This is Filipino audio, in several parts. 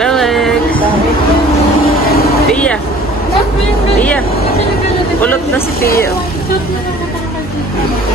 Alex. Pia. Pia. Pulot na si Pia.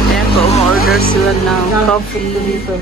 Ayan po, umorder sila ng coffee dito.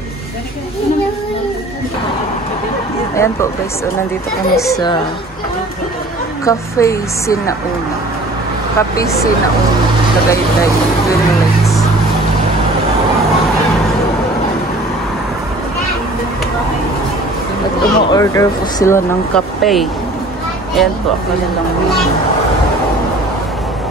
Ayan po guys, so nandito kami sa Cafe Sinauna. Cafe Sinauna. Tagaytay, Twin Lakes. At umu-order po sila ng kape. Ayan po, ako nilang menu.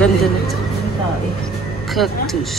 Ganda nito. Cactus.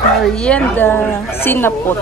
Merienda, sinapot.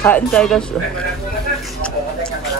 Kain tayo guys.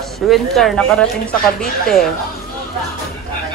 Si Winter, nakarating sa Cavite.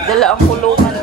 Dala ang kulungan.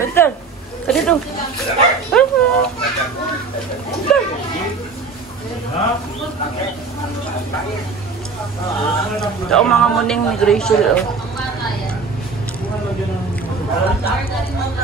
Winter, ka dito. Ito ang mga muning migration.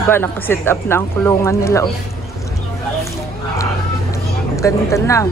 Diba, nakaset up na ang kulungan nila. Ganda na.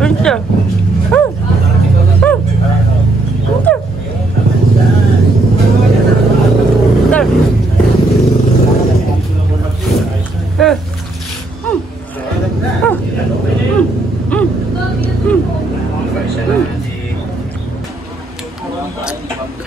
Ganda.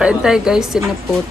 Kain tayo guys, sinapot.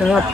Sarap.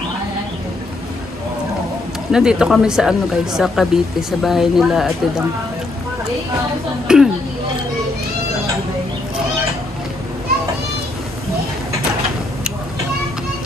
Nandito kami sa ano guys, sa Cavite, sa bahay nila Ate Dang.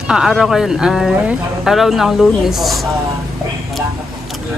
Araw ngayon ay araw ng Lunes,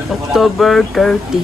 October 30.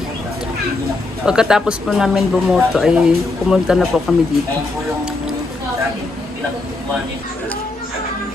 Pagkatapos po namin bumoto ay pumunta na po kami dito.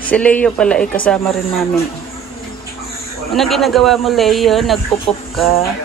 Si Leo pala ay kasama rin namin. Ano ginagawa mo, Leo? Nagpupop ka?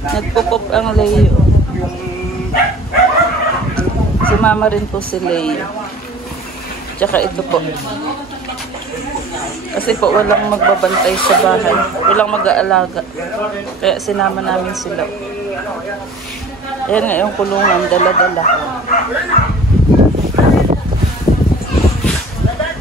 Nagpupop ang Leo. Sumama rin po si Leo. Tsaka ito po. Kasi po walang magbabantay sa bahay. Walang mag-aalaga. Kaya sinama namin sila. Ayan nga yung kulungan. Dala-dala.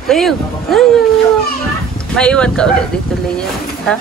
Leo! Leo! Maiwan ka ulit dito, Leo. Ha?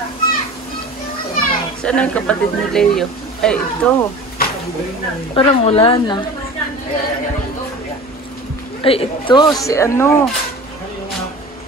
Saan yung kapatid ni Leo? Ay, ito. Parang wala na. Ay, ito. Si ano?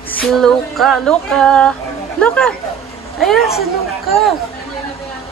Si Luca. Luca! Luca! Ayan, si Luca.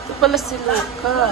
Ito pala si Luca.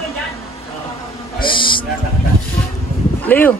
Shhh! Leo!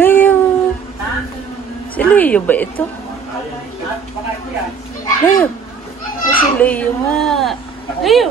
Leo! Si Leo ba ito? Leo! Ay, si Leo nga. Leo!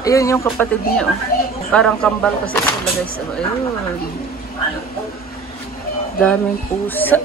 Ayun yung kapatid niya. Oh. Parang kambal kasi sila guys. Oh, ayun. Daming pusa.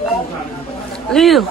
Leo!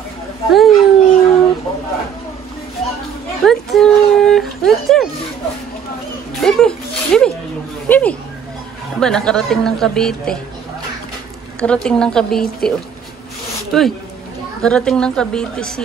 Leo! Winter! Winter! Baby! Baby! Baby! Diba, nakarating ng Cavite. Karating ng Cavite. Oh. Uy! Karating ng Cavite si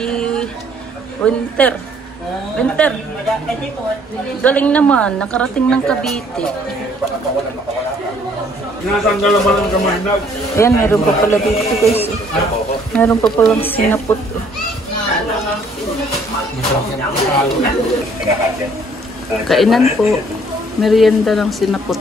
Winter. Winter! Galing naman. Nakarating ng Cavite. Ayan, meron pa pala dito guys. Meron pa palang sinapot. Kainan po. Merienda ng sinapot.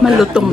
Malutong.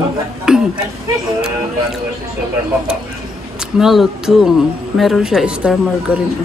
Malutong. Meron siya star margarine.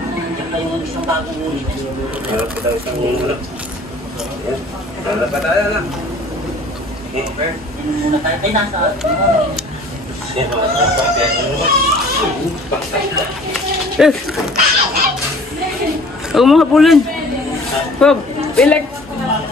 Inom muna tayo. Ay, nasa. Huwag mo habulin. Huwag. Pilek.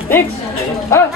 Pix. Oh.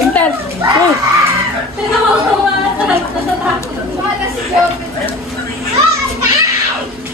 Hintan. Oh.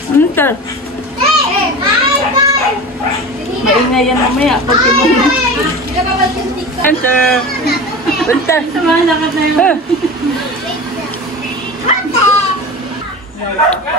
Hintan. Maingay yan mamaya. Pag tumulong. Enter. Bentar.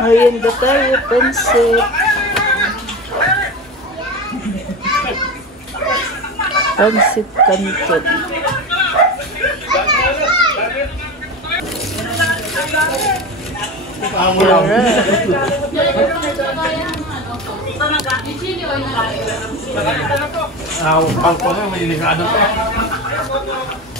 Ayan ba tayo, pansit? Pansit kanton. Bangko na, may ligado pa.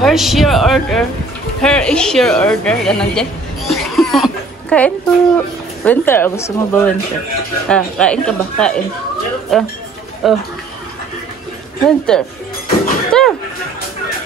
Here's your order. Here is your order. Ganun din. Kain po. Winter. Gusto mo ba winter? Ah, kain ka ba? Kain. Winter. Winter.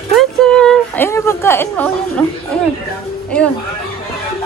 Winter. Ayun na pagkain mo. Ayun. Oh. Ayun. Ayun.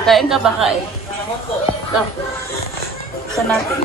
Kain ka ba? Kain. Ito. Isa natin.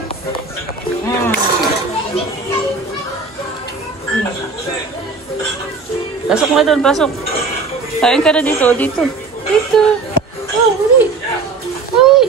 Pasok mo doon, pasok. Kain ka na dito, dito. Dito. Oh, huli. Uy.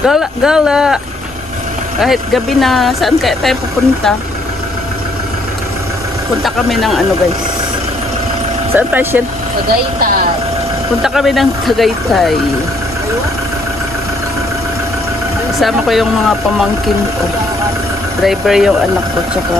Gala, gala. Kahit gabi na, saan kaya tayo pupunta? Punta kami ng ano, guys. Saan tayo siya? Tagaytay. Punta kami ng Tagaytay. Kasama ko yung mga pamangkin ko. Driver yung anak ko, tsaka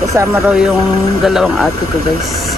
sasama raw yung dalawang ate ko, guys.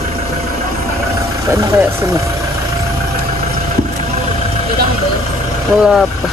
Saan na kaya sila? Ilang ba? Wala pa.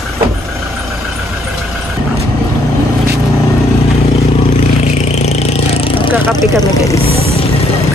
Magkakape kami, guys.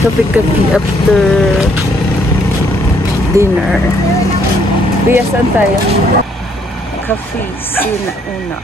Kape-kape after dinner. Biya, saan tayo? Cafe Sinauna.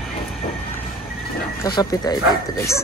Kakape tayo dito, guys.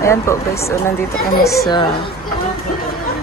Ayan po, guys. So, nandito kami sa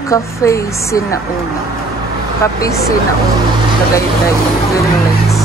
Cafe Sinauna. Cafe Sinauna. Tagaytay. Twin Lakes.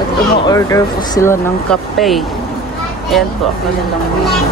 At umu-order po sila ng kape. Ayan po, ako na lang video.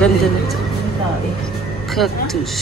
Ganda nito. Cactus.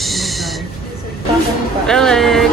Alex.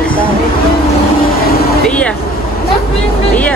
Pia. Pia.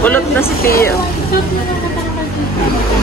Pulot na si Pia.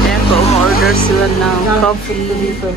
Ayan po, umorder sila ng coffee dito.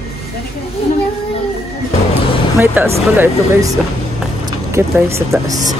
May taas pala ito, guys. Kaya tayo sa taas.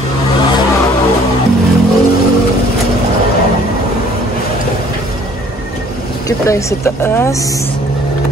Kaya tayo sa taas.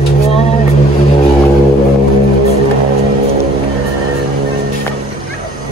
Wow.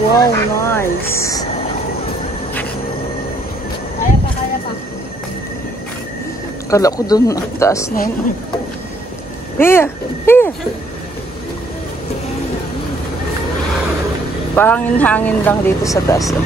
Wow, nice. Kaya pa, kaya pa. Kala ko dun, taas na yun. Pia! Pia! Pahangin-hangin lang dito sa taas.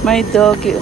May doggy.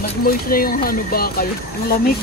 Nag-moist na yung bakal. Ang lamig.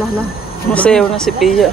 Lala. Masayaw na si Pia.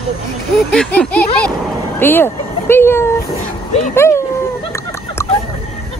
Pia! Pia! Pia!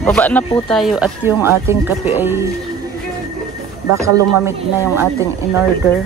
Baba na po tayo at yung ating kape ay baka lumamig na yung ating in-order.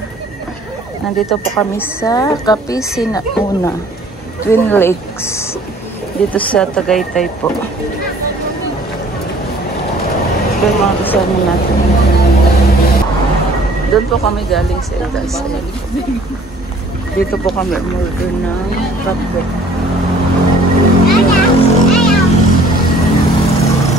Nandito po kami sa Cafe Sinauna, Twin Lakes. Dito sa Tagaytay po. Ito yung mga kasama natin. Doon po kami galing sa itaas. Dito po kami umorder ng kape.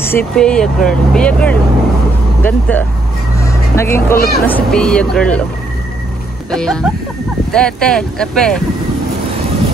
Si Pia girl. Pia girl. Naging kulot na si Pia, girl. Oh. Kaya. Tete, kape.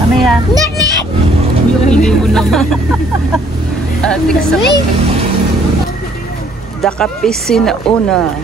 Ano yan? Hindi mo naman. Ating sa kape. The Kape Sinauna.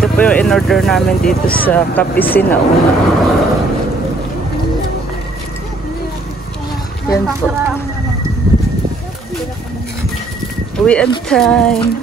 Ito po yung in-order namin dito sa Kape Sinauna. Yan po. Uwian time.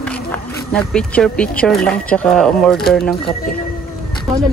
Nag-picture lang tsaka umorder ng kape.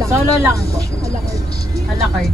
Solo lang po. Alakard.